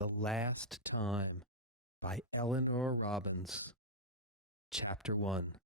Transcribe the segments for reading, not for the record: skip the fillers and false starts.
The Last Time by Eleanor Robbins. Chapter 1,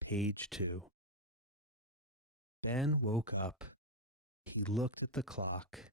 Page 2. Ben woke up. He looked at the clock.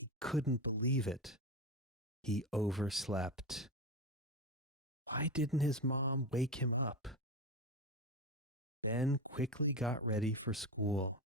He couldn't believe it. He overslept. Why didn't his mom wake him up? Ben quickly got ready for school.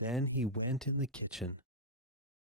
Then he went in the kitchen.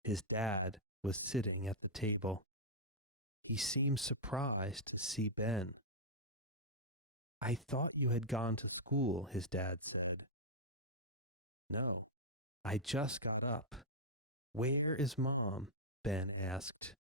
His dad was sitting at the table. He seemed surprised to see Ben. "I thought you had gone to school," his dad said. "No, I just got up." "Where is Mom?" Ben asked.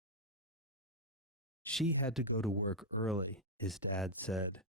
"She had to go to work early," his dad said.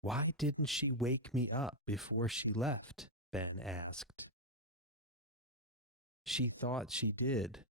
"Why didn't she wake me up before she left?" Ben asked. "She thought she did,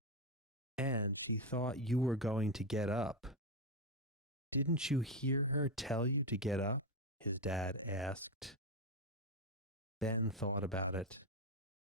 and she thought you were going to get up." "Didn't you hear her tell you to get up?" his dad asked. Ben thought about it.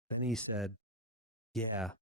Then he said, "Yeah,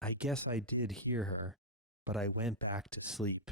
I guess I did hear her, but I went back to sleep,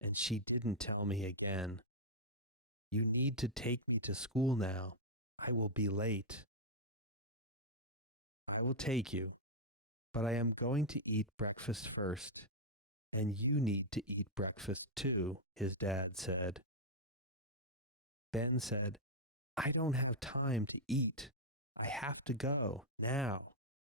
and she didn't tell me again. You need to take me to school now. I will be late." "I will take you, but I am going to eat breakfast first, and you need to eat breakfast too," his dad said. Ben said, "I don't have time to eat. I have to go now.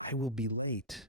I will be late,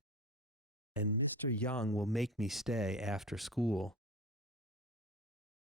and Mr. Young will make me stay after school."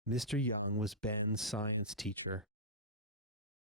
Mr. Young was Ben's science teacher.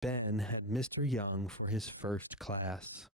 Ben had Mr. Young for his first class.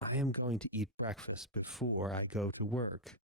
"I am going to eat breakfast before I go to work,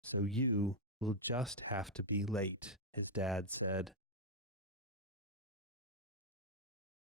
so you will just have to be late," his dad said.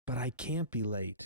"But I can't be late.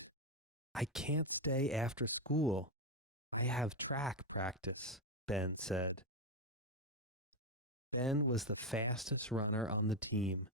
I can't stay after school. I have track practice," Ben said. Ben was the fastest runner on the team.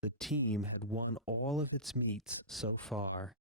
The team had won all of its meets so far,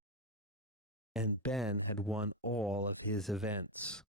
and Ben had won all of his events.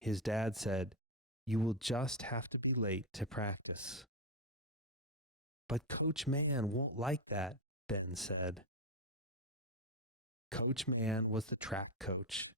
His dad said, "You will just have to be late to practice." "But Coach Mann won't like that," Ben said. Coach Mann was the track coach.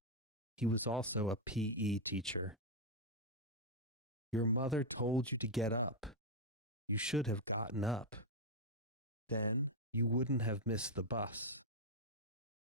He was also a PE teacher. "Your mother told you to get up. You should have gotten up. Then you wouldn't have missed the bus,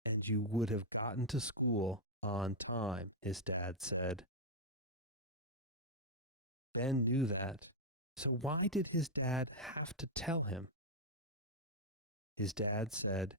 and you would have gotten to school on time," his dad said. Ben knew that, so why did his dad have to tell him? His dad said,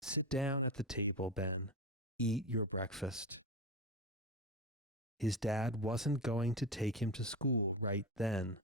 "Sit down at the table, Ben. Eat your breakfast." His dad wasn't going to take him to school right then,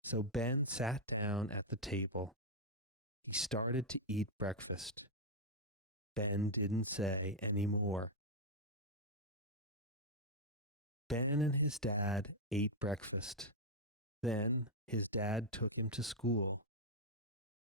so Ben sat down at the table. He started to eat breakfast. Ben didn't say any more. Ben and his dad ate breakfast. Then his dad took him to school.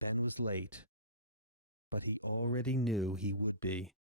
Ben was late, but he already knew he would be.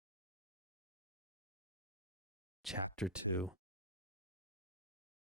Chapter 2.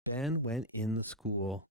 Ben went in the school.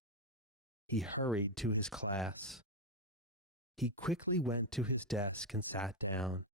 He hurried to his class. He quickly went to his desk and sat down.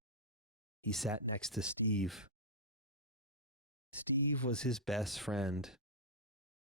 He sat next to Steve. Steve was his best friend.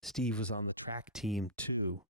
Steve was on the track team too.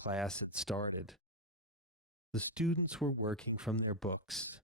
Class had started. The students were working from their books.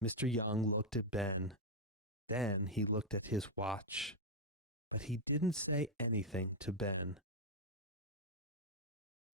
Mr. Young looked at Ben. Then he looked at his watch, but he didn't say anything to Ben.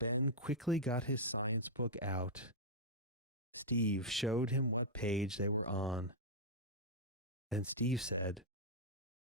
Ben quickly got his science book out. Steve showed him what page they were on. Then Steve said,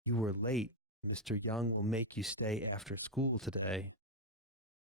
"You were late. Mr. Young will make you stay after school today,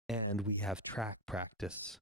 and we have track practice."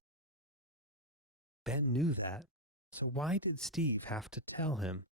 Ben knew that, so why did Steve have to tell him?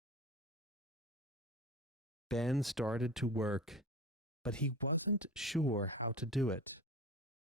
Ben started to work, but he wasn't sure how to do it.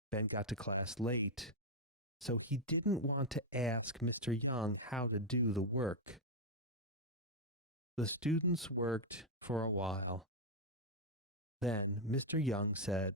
Ben got to class late, so he didn't want to ask Mr. Young how to do the work. The students worked for a while. Then Mr. Young said,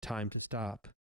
"Time to stop.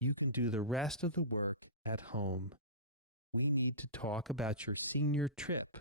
You can do the rest of the work at home. We need to talk about your senior trip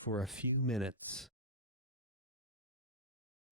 for a few minutes."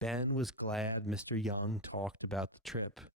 Ben was glad Mr. Young talked about the trip.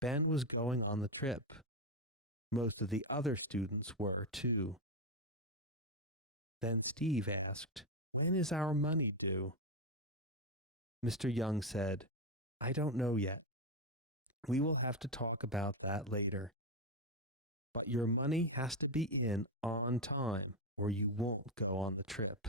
Ben was going on the trip. Most of the other students were too. Then Steve asked, "When is our money due?" Mr. Young said, "I don't know yet. We will have to talk about that later. But your money has to be in on time or you won't go on the trip."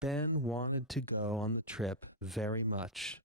Ben wanted to go on the trip very much.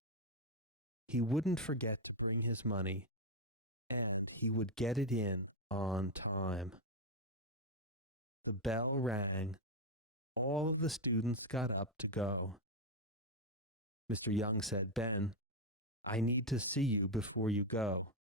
He wouldn't forget to bring his money, and he would get it in on time. The bell rang. All of the students got up to go. Mr. Young said, "Ben, I need to see you before you go."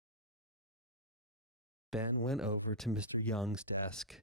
Ben went over to Mr. Young's desk.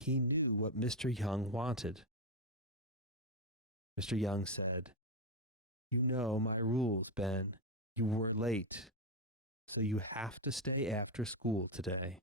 He knew what Mr. Young wanted. Mr. Young said, "You know my rules, Ben. You were late, so you have to stay after school today."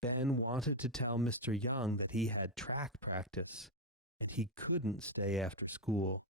Ben wanted to tell Mr. Young that he had track practice and he couldn't stay after school.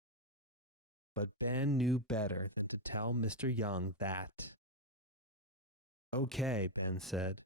But Ben knew better than to tell Mr. Young that. "Okay," Ben said.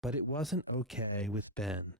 But it wasn't okay with Ben.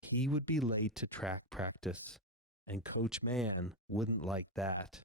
He would be late to track practice, and Coach Mann wouldn't like that.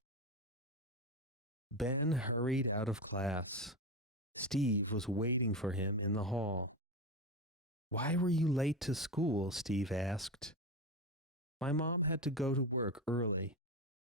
Ben hurried out of class. Steve was waiting for him in the hall. "Why were you late to school?" Steve asked. "My mom had to go to work early.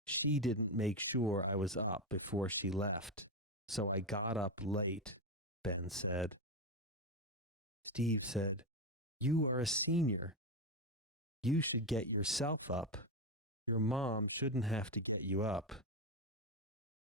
She didn't make sure I was up before she left, so I got up late," Ben said. Steve said, "You are a senior. You should get yourself up. Your mom shouldn't have to get you up."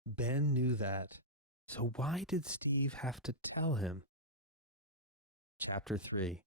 Ben knew that, so why did Steve have to tell him? Chapter 3.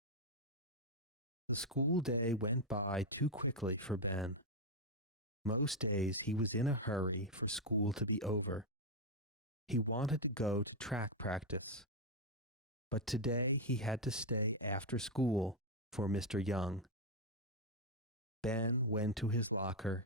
The school day went by too quickly for Ben. Most days he was in a hurry for school to be over. He wanted to go to track practice. But today he had to stay after school for Mr. Young. Ben went to his locker.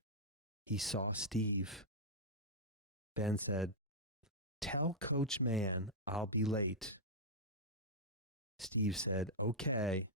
He saw Steve. Ben said, "Tell Coach Mann I'll be late." Steve said, "Okay,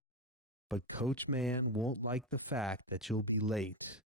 but Coach Mann won't like the fact that you'll be late."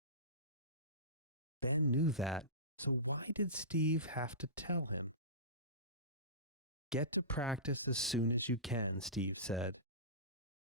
Ben knew that, so why did Steve have to tell him? "Get to practice as soon as you can," Steve said.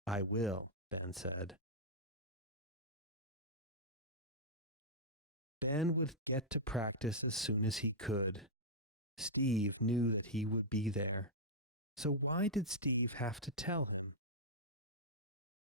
"I will," Ben said. Ben would get to practice as soon as he could. Steve knew that he would be there. So why did Steve have to tell him?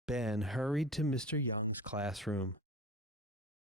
Ben hurried to Mr. Young's classroom.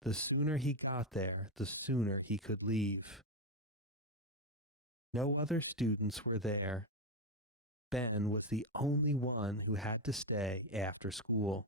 The sooner he got there, the sooner he could leave. No other students were there. Ben was the only one who had to stay after school.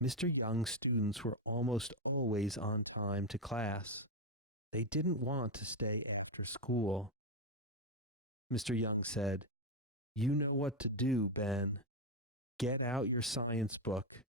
Mr. Young's students were almost always on time to class. They didn't want to stay after school. Mr. Young said, "You know what to do, Ben. Get out your science book.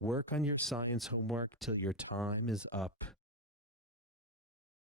Work on your science homework till your time is up."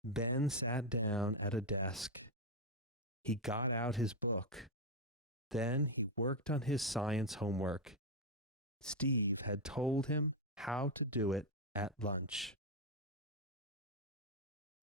Ben sat down at a desk. He got out his book. Then he worked on his science homework. Steve had told him how to do it at lunch.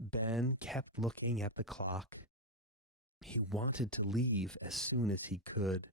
Ben kept looking at the clock. He wanted to leave as soon as he could.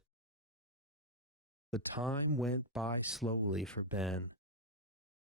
The time went by slowly for Ben.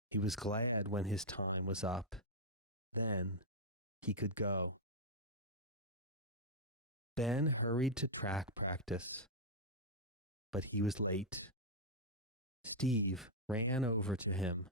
He was glad when his time was up. Then he could go. Ben hurried to track practice, but he was late. Steve ran over to him.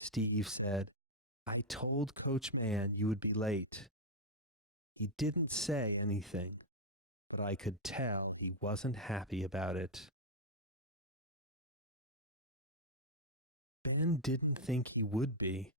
Steve said, "I told Coach Mann you would be late." He didn't say anything, but I could tell he wasn't happy about it. Ben didn't think he would be.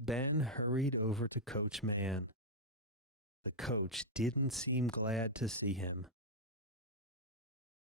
Ben hurried over to Coach Mann. The coach didn't seem glad to see him.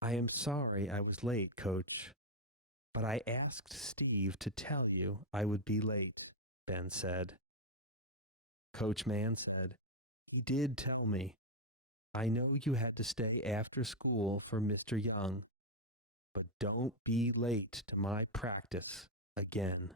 I am sorry I was late, Coach, but I asked Steve to tell you I would be late, Ben said. Coach Mann said, he did tell me. I know you had to stay after school for Mr. Young, but don't be late to my practice again.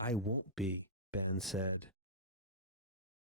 I won't be, Ben said.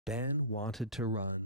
Ben wanted to run,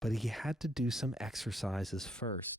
but he had to do some exercises first.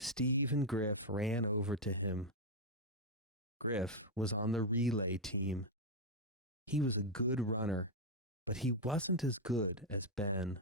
Steve and Griff ran over to him. Griff was on the relay team. He was a good runner, but he wasn't as good as Ben.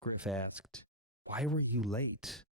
Griff asked, "Why were you late?"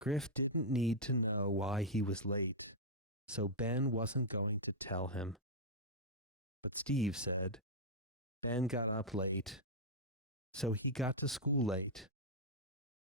Griff didn't need to know why he was late, so Ben wasn't going to tell him. But Steve said, Ben got up late, so he got to school late.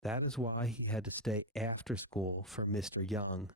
That is why he had to stay after school for Mr. Young.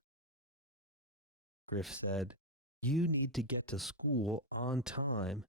Griff said, you need to get to school on time,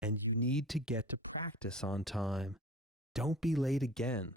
and you need to get to practice on time. Don't be late again.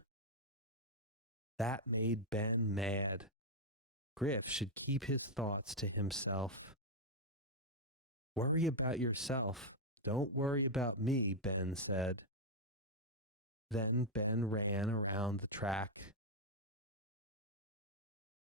That made Ben mad. Griff should keep his thoughts to himself. Worry about yourself. Don't worry about me, Ben said. Then Ben ran around the track.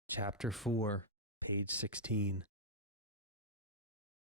Chapter 4, page 16.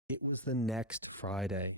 It was the next Friday.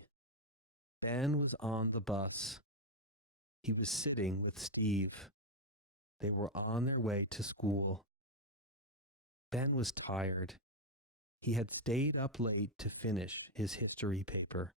Ben was on the bus. He was sitting with Steve. They were on their way to school. Ben was tired. He had stayed up late to finish his history paper.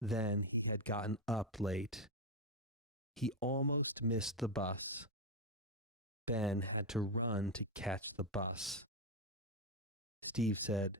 Then he had gotten up late. He almost missed the bus. Ben had to run to catch the bus. Steve said,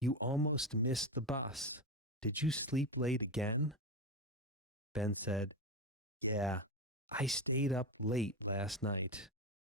you almost missed the bus. Did you sleep late again? Ben said, yeah, I stayed up late last night.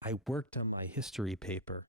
I worked on my history paper,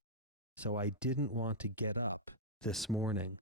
so I didn't want to get up this morning.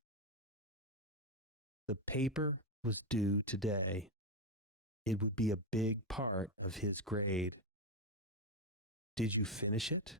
The paper was due today. It would be a big part of his grade. Did you finish it?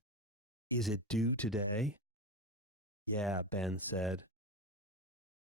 Is it due today? Yeah, Ben said.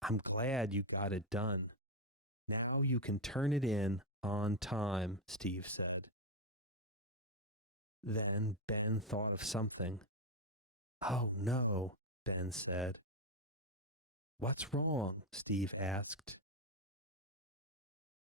I'm glad you got it done. Now you can turn it in on time, Steve said. Then Ben thought of something. Oh no, Ben said. What's wrong? Steve asked.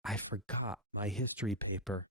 I forgot my history paper.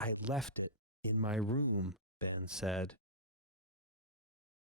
I left it in my room, Ben said.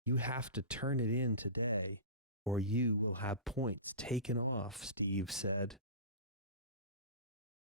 You have to turn it in today, or you will have points taken off, Steve said.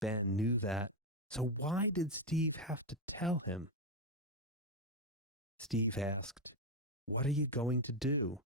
Ben knew that, so why did Steve have to tell him? Steve asked, what are you going to do?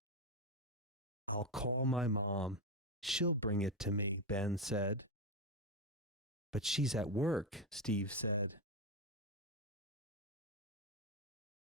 I'll call my mom. She'll bring it to me, Ben said. But she's at work, Steve said.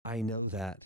I know that,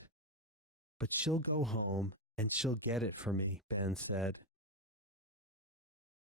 but she'll go home and she'll get it for me, Ben said.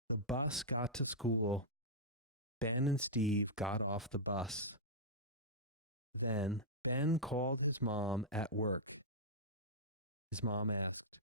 The bus got to school. Ben and Steve got off the bus. Then Ben called his mom at work. His mom asked,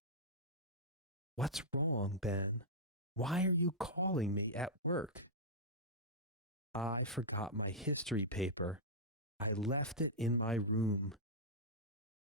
what's wrong, Ben? Why are you calling me at work? I forgot my history paper. I left it in my room.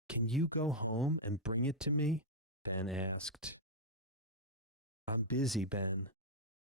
Can you go home and bring it to me? Ben asked. I'm busy, Ben.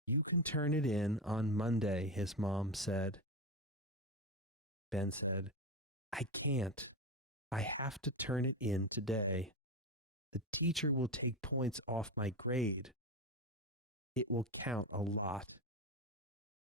You can turn it in on Monday, his mom said. Ben said, I can't. I have to turn it in today. The teacher will take points off my grade. It will count a lot.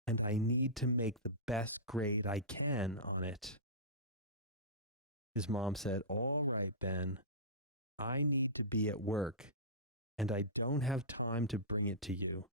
And I need to make the best grade I can on it. His mom said, all right, Ben. I need to be at work, and I don't have time to bring it to you.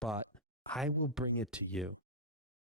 But I will bring it to you.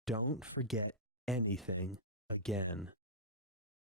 Don't forget anything again.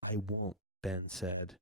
I won't, Ben said.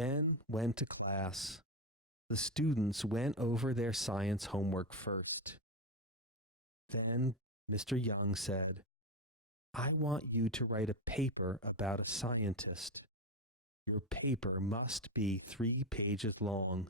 Ben went to class. The students went over their science homework first. Then Mr. Young said, I want you to write a paper about a scientist. Your paper must be 3 pages long.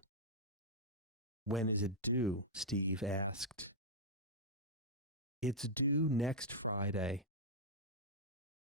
When is it due? Steve asked. It's due next Friday.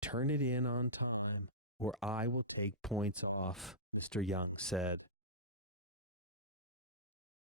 Turn it in on time, or I will take points off, Mr. Young said.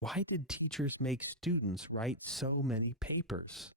Why did teachers make students write so many papers?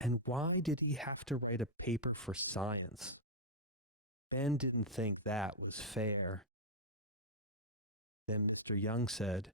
And why did he have to write a paper for science? Ben didn't think that was fair. Then Mr. Young said,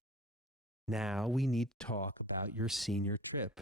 Now we need to talk about your senior trip.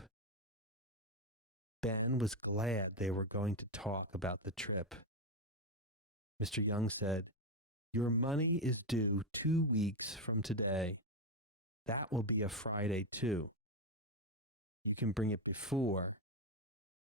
Ben was glad they were going to talk about the trip. Mr. Young said, Your money is due 2 weeks from today. That will be a Friday, too. You can bring it before,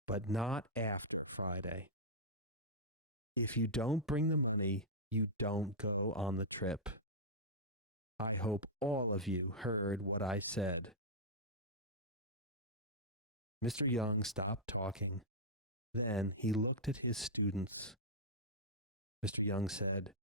but not after Friday. If you don't bring the money, you don't go on the trip. I hope all of you heard what I said. Mr. Young stopped talking. Then he looked at his students. Mr. Young said,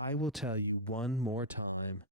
I will tell you one more time.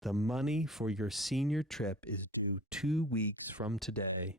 The money for your senior trip is due 2 weeks from today.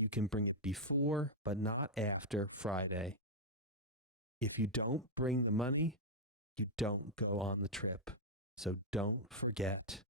You can bring it before, but not after Friday. If you don't bring the money, you don't go on the trip. So don't forget.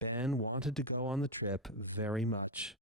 Ben wanted to go on the trip very much,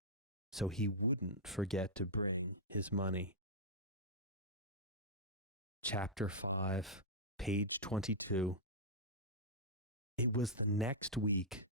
so he wouldn't forget to bring his money. Chapter 5, page 22. It was the next week.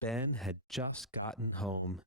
Ben had just gotten home.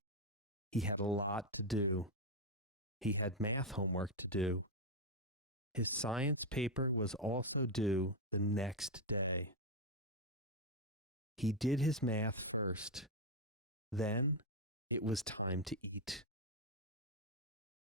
He had a lot to do. He had math homework to do. His science paper was also due the next day. He did his math first. Then it was time to eat.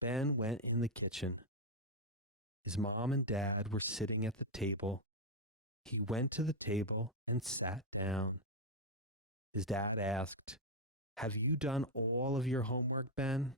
Ben went in the kitchen. His mom and dad were sitting at the table. He went to the table and sat down. His dad asked, Have you done all of your homework, Ben?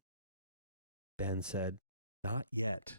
Ben said, Not yet.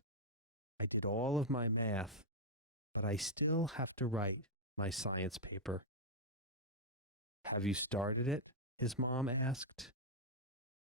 I did all of my math, but I still have to write my science paper. Have you started it? His mom asked.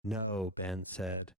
No, Ben said.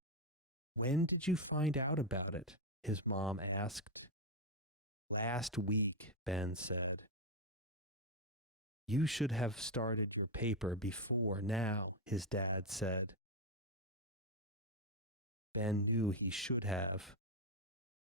When did you find out about it? His mom asked. Last week, Ben said. You should have started your paper before now, his dad said. Ben knew he should have,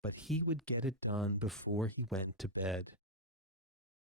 but he would get it done before he went to bed.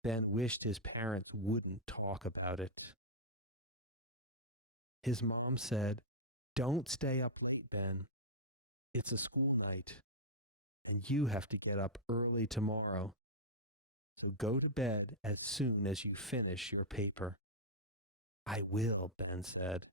Ben wished his parents wouldn't talk about it. His mom said, Don't stay up late, Ben. It's a school night, and you have to get up early tomorrow. So go to bed as soon as you finish your paper. I will, Ben said.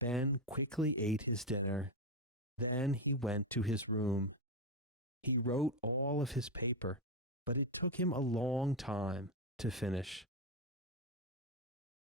Ben quickly ate his dinner. Then he went to his room. He wrote all of his paper, but it took him a long time to finish.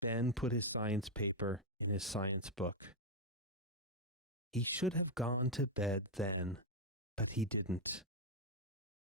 Ben put his science paper in his science book. He should have gone to bed then, but he didn't.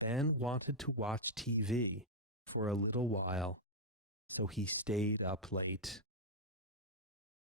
Ben wanted to watch TV for a little while, so he stayed up late.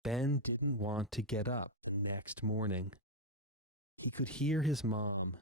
Ben didn't want to get up the next morning. He could hear his mom.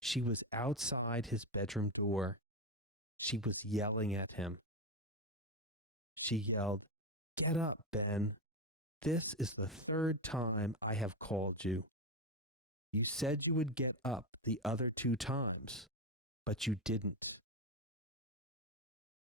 She was outside his bedroom door. She was yelling at him. She yelled, Get up, Ben. This is the 3rd time I have called you. You said you would get up the other 2 times, but you didn't.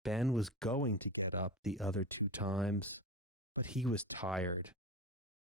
Ben was going to get up the other 2 times, but he was tired,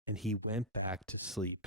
and he went back to sleep.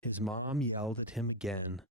His mom yelled at him again,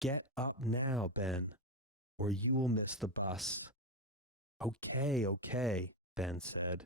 Get up now, Ben, or you will miss the bus. Okay, Ben said.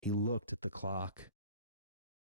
He looked at the clock.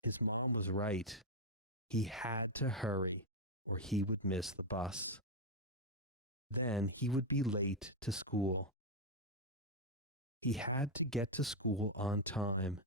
His mom was right. He had to hurry, or he would miss the bus. Then he would be late to school. He had to get to school on time.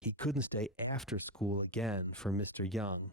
He couldn't stay after school again for Mr. Young.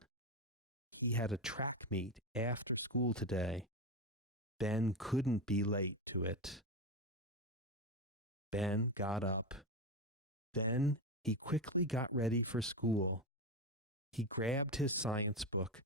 He had a track meet after school today. Ben couldn't be late to it. Ben got up. Then he quickly got ready for school. He grabbed his science book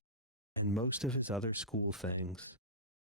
and most of his other school things,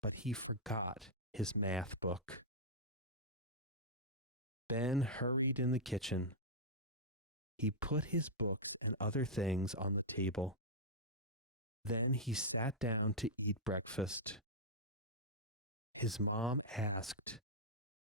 but he forgot his math book. Ben hurried in the kitchen. He put his books and other things on the table. Then he sat down to eat breakfast. His mom asked,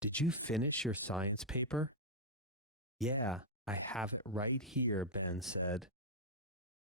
"Did you finish your science paper?" "Yeah, I have it right here," Ben said.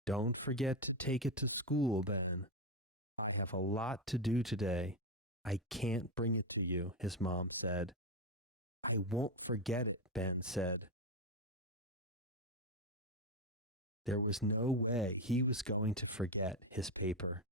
"Don't forget to take it to school, Ben. I have a lot to do today. I can't bring it to you," his mom said. "I won't forget it," Ben said. There was no way he was going to forget his paper.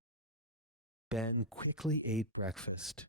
Ben quickly ate breakfast.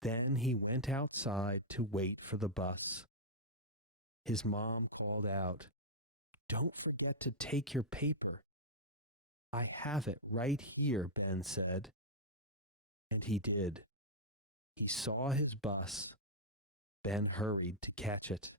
Then he went outside to wait for the bus. His mom called out, "Don't forget to take your paper." "I have it right here," Ben said. And he did. He saw his bus. Ben hurried to catch it.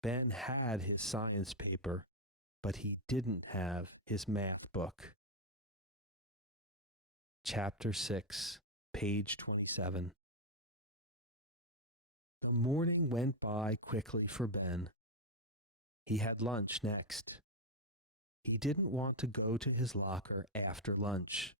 Ben had his science paper, but he didn't have his math book. Chapter 6, page 27. The morning went by quickly for Ben. He had lunch next. He didn't want to go to his locker after lunch,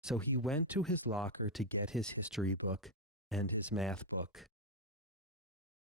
so he went to his locker to get his history book and his math book.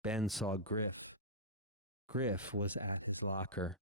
Ben saw Griff. Griff was at his locker.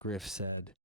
Griff said,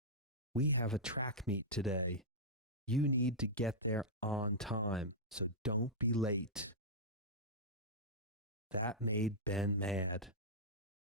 "We have a track meet today. You need to get there on time, so don't be late." That made Ben mad.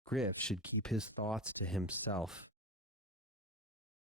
Griff should keep his thoughts to himself.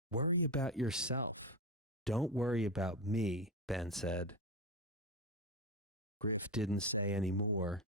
"Worry about yourself. Don't worry about me," Ben said. Griff didn't say any more.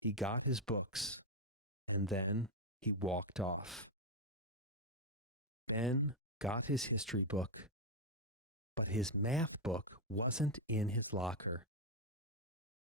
He got his books, and then he walked off. Ben got his history book, but his math book wasn't in his locker.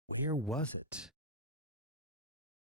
Where was it?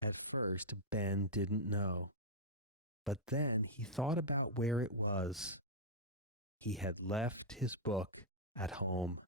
At first, Ben didn't know, but then he thought about where it was. He had left his book at home.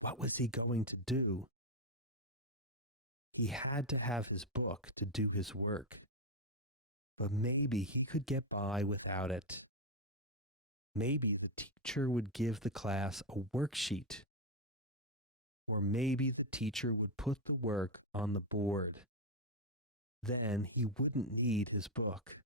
What was he going to do? He had to have his book to do his work, but maybe he could get by without it. Maybe the teacher would give the class a worksheet, or maybe the teacher would put the work on the board. Then he wouldn't need his book.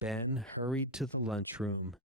Ben hurried to the lunchroom.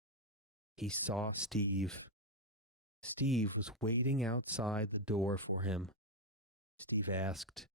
He saw Steve. Steve was waiting outside the door for him. Steve asked,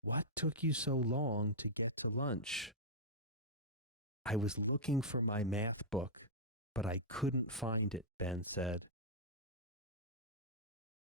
"What took you so long to get to lunch?" "I was looking for my math book, but I couldn't find it," Ben said.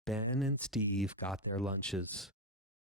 Ben and Steve got their lunches.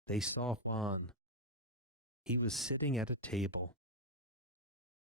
They saw Juan. He was sitting at a table.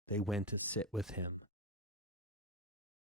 They went to sit with him.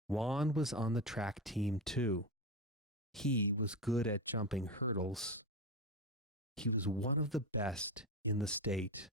Juan was on the track team too. He was good at jumping hurdles. He was one of the best in the state,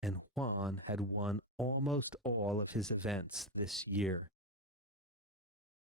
and Juan had won almost all of his events this year.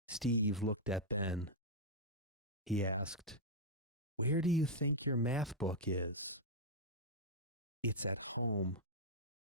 Steve looked at Ben. He asked, "Where do you think your math book is?" "It's at home.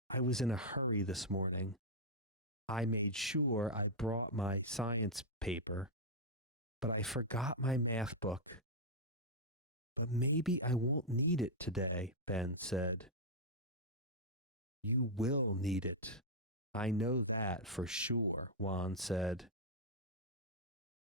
I was in a hurry this morning. I made sure I brought my science paper, but I forgot my math book." "But maybe I won't need it today," Ben said. "You will need it. I know that for sure," Juan said.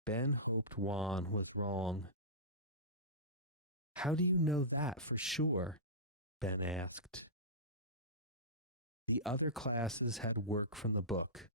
Ben hoped Juan was wrong. "How do you know that for sure?" Ben asked. "The other classes had work from the book,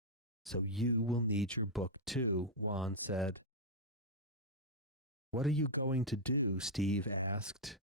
so you will need your book too," Juan said. What are you going to do? Steve asked.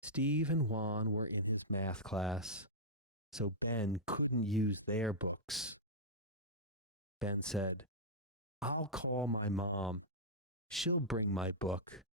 Steve and Juan were in his math class, so Ben couldn't use their books. Ben said, I'll call my mom. She'll bring my book.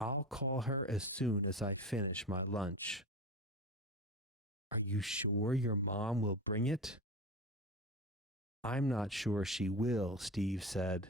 I'll call her as soon as I finish my lunch. Are you sure your mom will bring it? I'm not sure she will, Steve said.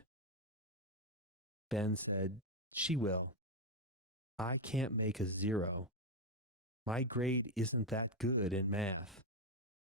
Ben said, she will. I can't make a 0. My grade isn't that good in math,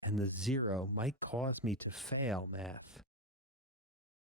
and the 0 might cause me to fail math.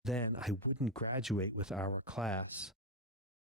Then I wouldn't graduate with our class.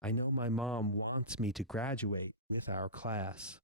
I know my mom wants me to graduate with our class.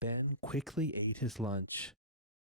Ben quickly ate his lunch.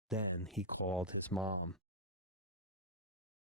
Then he called his mom.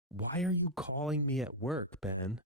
Why are you calling me at work, Ben?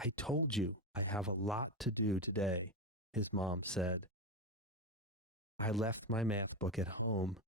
I told you I have a lot to do today, his mom said. I left my math book at home.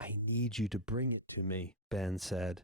I need you to bring it to me, Ben said.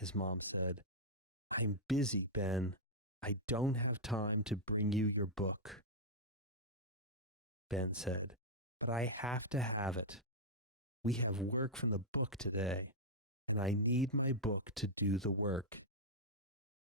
His mom said, I'm busy, Ben. I don't have time to bring you your book. Ben said, but I have to have it. We have work from the book today, and I need my book to do the work.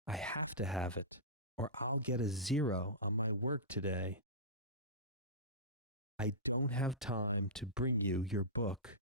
I have to have it, or I'll get a 0 on my work today. I don't have time to bring you your book,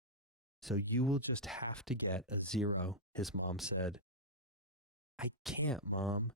so you will just have to get a 0, his mom said. I can't, Mom.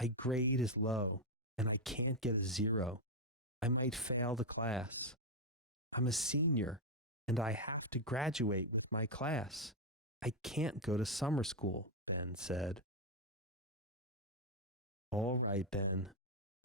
My grade is low, and I can't get a 0. I might fail the class. I'm a senior, and I have to graduate with my class. I can't go to summer school, Ben said. All right, Ben.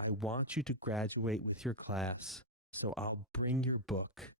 I want you to graduate with your class, so I'll bring your book,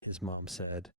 his mom said.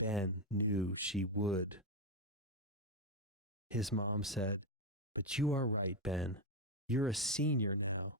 Ben knew she would. His mom said, but you are right, Ben. You're a senior now.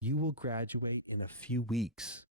You will graduate in a few weeks.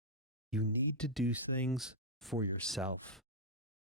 You need to do things for yourself.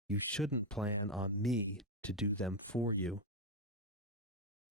You shouldn't plan on me to do them for you.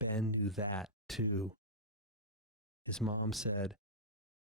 Ben knew that too. His mom said,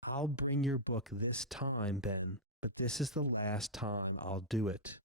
I'll bring your book this time, Ben, but this is the last time I'll do it.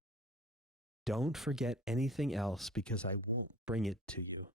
Don't forget anything else because I won't bring it to you.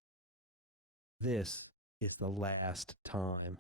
This is the last time.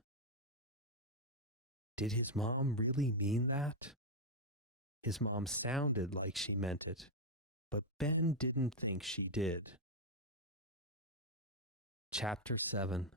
Did his mom really mean that? His mom sounded like she meant it, but Ben didn't think she did. Chapter 7.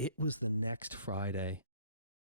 It was the next Friday.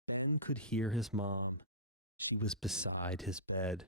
Ben could hear his mom. She was beside his bed.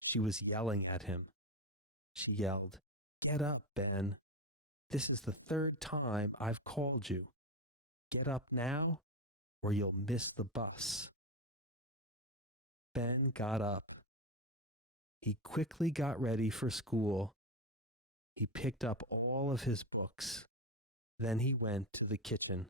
She was yelling at him. She yelled, Get up, Ben. This is the 3rd time I've called you. Get up now, or you'll miss the bus. Ben got up. He quickly got ready for school. He picked up all of his books. Then he went to the kitchen.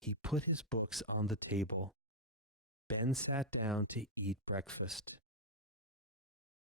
He put his books on the table. Ben sat down to eat breakfast.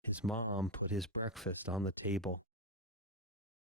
His mom put his breakfast on the table.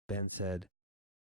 Ben said,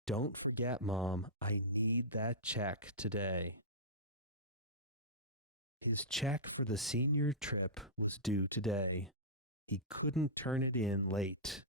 Don't forget, Mom, I need that check today. His check for the senior trip was due today. He couldn't turn it in late.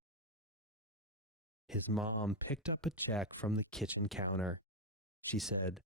His mom picked up a check from the kitchen counter. She said,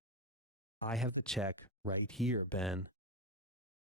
I have the check right here, Ben.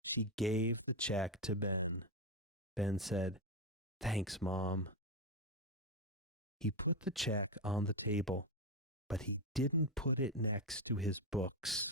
She gave the check to Ben. Ben said, Thanks, Mom. He put the check on the table, but he didn't put it next to his books.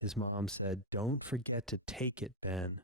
His mom said, Don't forget to take it, Ben.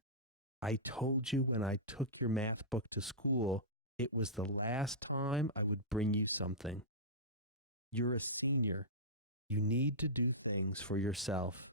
I told you when I took your math book to school, it was the last time I would bring you something. You're a senior. You need to do things for yourself.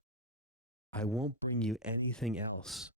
I won't bring you anything else,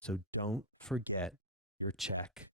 so don't forget your check.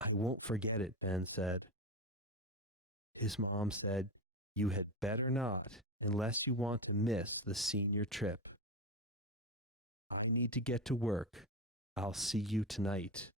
I won't forget it, Ben said. His mom said, You had better not, unless you want to miss the senior trip. I need to get to work. I'll see you tonight.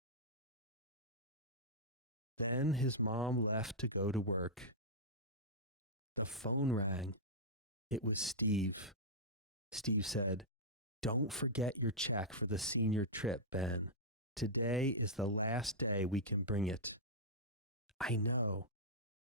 Then his mom left to go to work. The phone rang. It was Steve. Steve said, "Don't forget your check for the senior trip, Ben. Today is the last day we can bring it." "I know.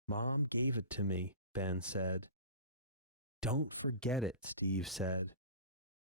Mom gave it to me," Ben said. "Don't forget it," Steve said.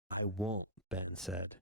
"I won't," Ben said.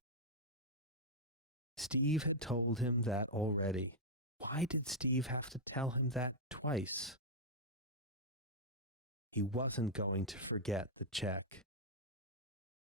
Steve had told him that already. Why did Steve have to tell him that twice? He wasn't going to forget the check.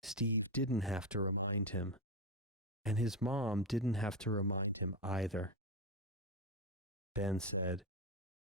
Steve didn't have to remind him, and his mom didn't have to remind him either. Ben said,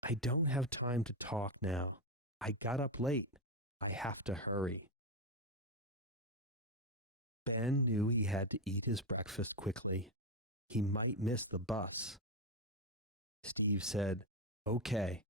"I don't have time to talk now. I got up late. I have to hurry." Ben knew he had to eat his breakfast quickly. He might miss the bus. Steve said, "Okay,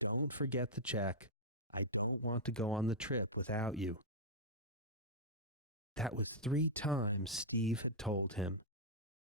don't forget the check. I don't want to go on the trip without you." That was 3 times Steve had told him.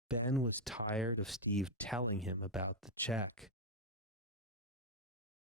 Ben was tired of Steve telling him about the check.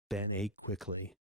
Ben ate quickly.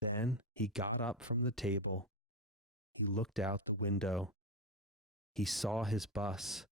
Then he got up from the table. He looked out the window. He saw his bus.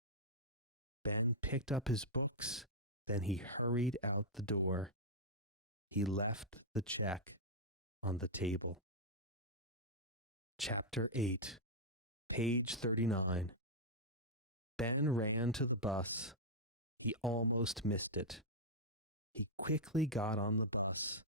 Ben picked up his books. Then he hurried out the door. He left the check on the table. Chapter 8, page 39. Ben ran to the bus. He almost missed it. He quickly got on the bus.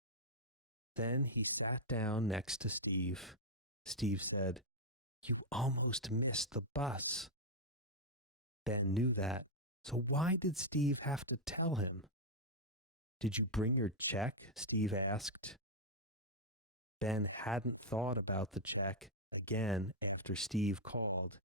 Then he sat down next to Steve. Steve said, "You almost missed the bus." Ben knew that, so why did Steve have to tell him? "Did you bring your check?" Steve asked. Ben hadn't thought about the check again after Steve called.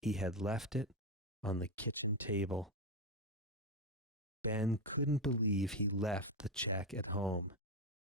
He had left it on the kitchen table. Ben couldn't believe he left the check at home.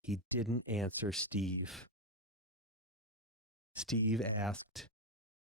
He didn't answer Steve. Steve asked,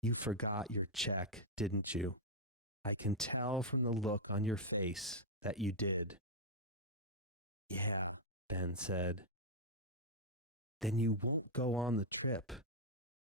"You forgot your check, didn't you? I can tell from the look on your face that you did." "Yeah," Ben said. "Then you won't go on the trip,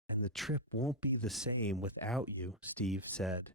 and the trip won't be the same without you," Steve said.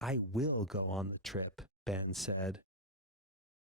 "I will go on the trip," Ben said.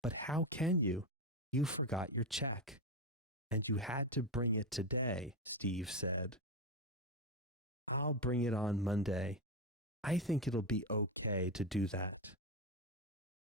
"But how can you? You forgot your check, and you had to bring it today," Steve said. "I'll bring it on Monday. I think it'll be okay to do that."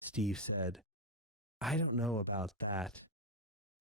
Steve said, "I don't know about that.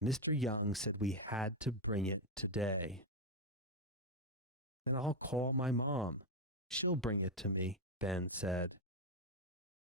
Mr. Young said we had to bring it today." "Then I'll call my mom. She'll bring it to me," Ben said.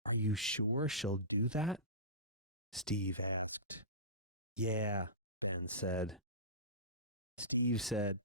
"Are you sure she'll do that?" Steve asked. "Yeah," Ben said. Steve said,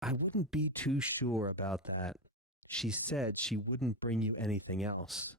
"I wouldn't be too sure about that. She said she wouldn't bring you anything else.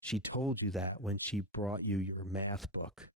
She told you that when she brought you your math book.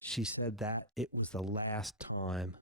She said that it was the last time."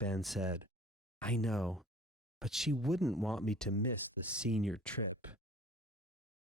Ben said, "I know, but she wouldn't want me to miss the senior trip."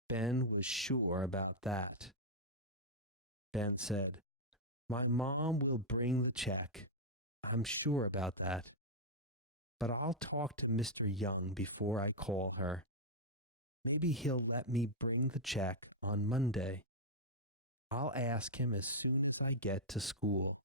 Ben was sure about that. Ben said, "My mom will bring the check. I'm sure about that. But I'll talk to Mr. Young before I call her. Maybe he'll let me bring the check on Monday. I'll ask him as soon as I get to school."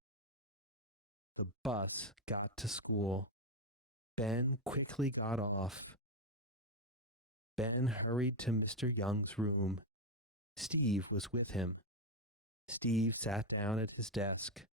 The bus got to school. Ben quickly got off. Ben hurried to Mr. Young's room. Steve was with him. Steve sat down at his desk.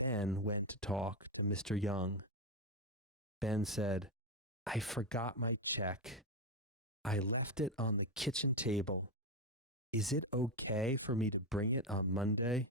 Ben went to talk to Mr. Young. Ben said, "I forgot my check. I left it on the kitchen table. Is it okay for me to bring it on Monday?"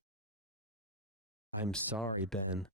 "I'm sorry, Ben,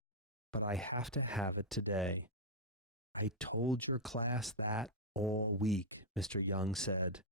but I have to have it today. I told your class that all week," Mr. Young said.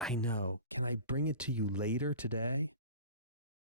"I know. Can I bring it to you later today?"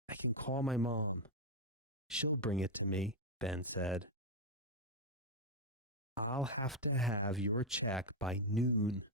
"I can call my mom. She'll bring it to me," Ben said. "I'll have to have your check by noon,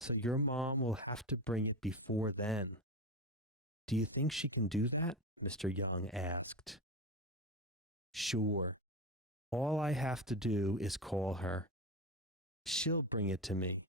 so your mom will have to bring it before then." "Do you think she can do that?" Mr. Young asked. Sure. All I have to do is call her. She'll bring it to me.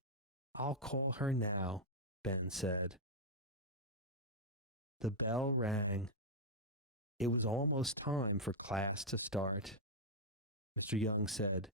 I'll call her now, Ben said. The bell rang. It was almost time for class to start. Mr. Young said,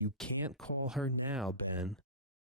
"You can't call her now, Ben.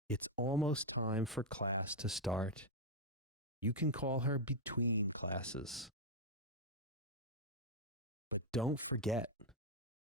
It's almost time for class to start. You can call her between classes. But don't forget,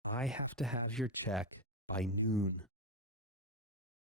I have to have your check by noon."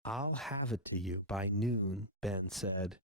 "I'll have it to you by noon," Ben said.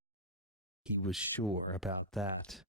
He was sure about that.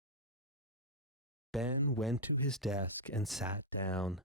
Ben went to his desk and sat down.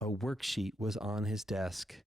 A worksheet was on his desk.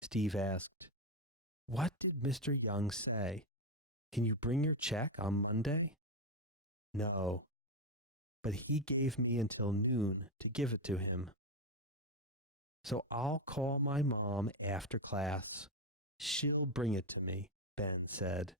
Steve asked, "What did Mr. Young say? Can you bring your check on Monday?" "No, but he gave me until noon to give it to him." "So I'll call my mom after class. She'll bring it to me," Ben said.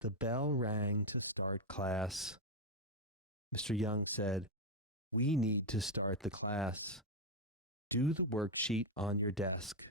The bell rang to start class. Mr. Young said, "We need to start the class. Do the worksheet on your desk.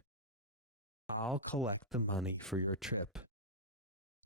I'll collect the money for your trip.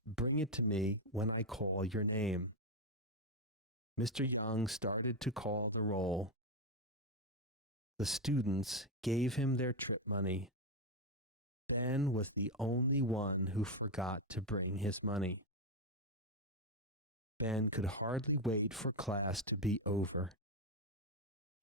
Bring it to me when I call your name." Mr. Young started to call the roll. The students gave him their trip money. Ben was the only one who forgot to bring his money. Ben could hardly wait for class to be over.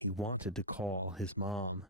He wanted to call his mom.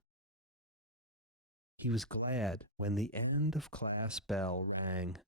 He was glad when the end of class bell rang.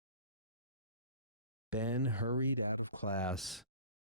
Ben hurried out of class.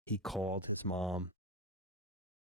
He called his mom.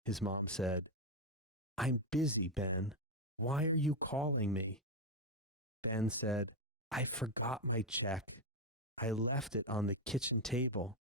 His mom said, "I'm busy, Ben. Why are you calling me?" Ben said, "I forgot my check. I left it on the kitchen table.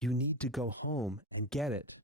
You need to go home and get it.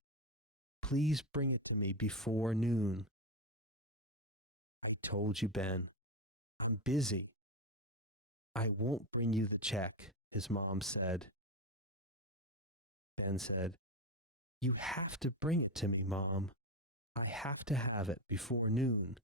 Please bring it to me before noon." "I told you, Ben. I'm busy." "I won't bring you the check," his mom said. Ben said, "You have to bring it to me, Mom. I have to have it before noon,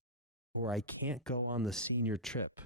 or I can't go on the senior trip."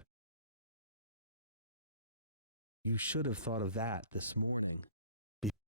"You should have thought of that this morning,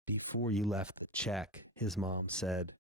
before you left the check," his mom said.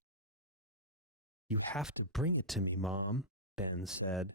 "You have to bring it to me, Mom," Ben said.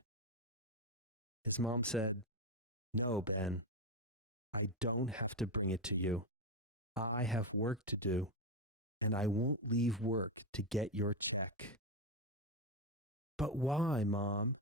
His mom said, "No, Ben, I don't have to bring it to you. I have work to do, and I won't leave work to get your check." "But why, Mom?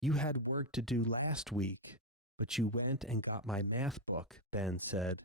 You had work to do last week, but you went and got my math book," Ben said.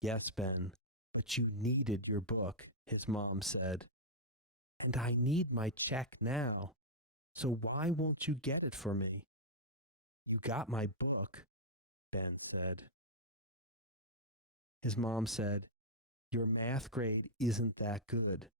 "Yes, Ben, but you needed your book," his mom said. "And I need my check now, so why won't you get it for me?" "You got my book," Ben said. His mom said, "Your math grade isn't that good,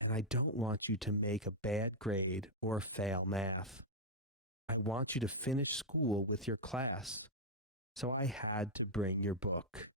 and I don't want you to make a bad grade or fail math. I want you to finish school with your class, so I had to bring your book."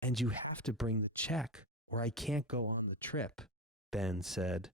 "And you have to bring the check, or I can't go on the trip," Ben said.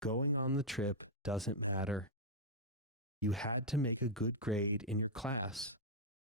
"Going on the trip doesn't matter. You had to make a good grade in your class,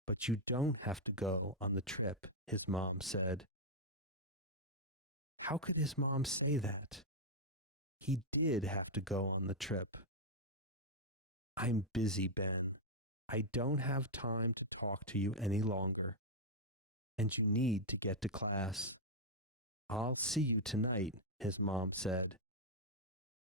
but you don't have to go on the trip," his mom said. How could his mom say that? He did have to go on the trip. "I'm busy, Ben. I don't have time to talk to you any longer, and you need to get to class. I'll see you tonight," his mom said.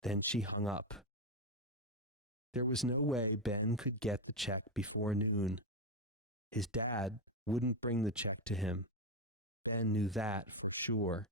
Then she hung up. There was no way Ben could get the check before noon. His dad wouldn't bring the check to him. Ben knew that for sure.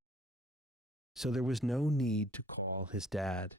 So there was no need to call his dad.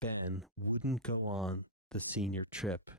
Ben wouldn't go on the senior trip.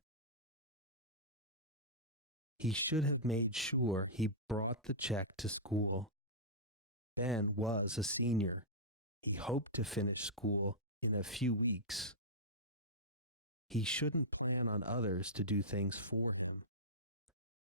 He should have made sure he brought the check to school. Ben was a senior. He hoped to finish school in a few weeks. He shouldn't plan on others to do things for him.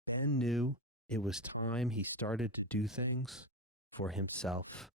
Ben knew it was time he started to do things for himself.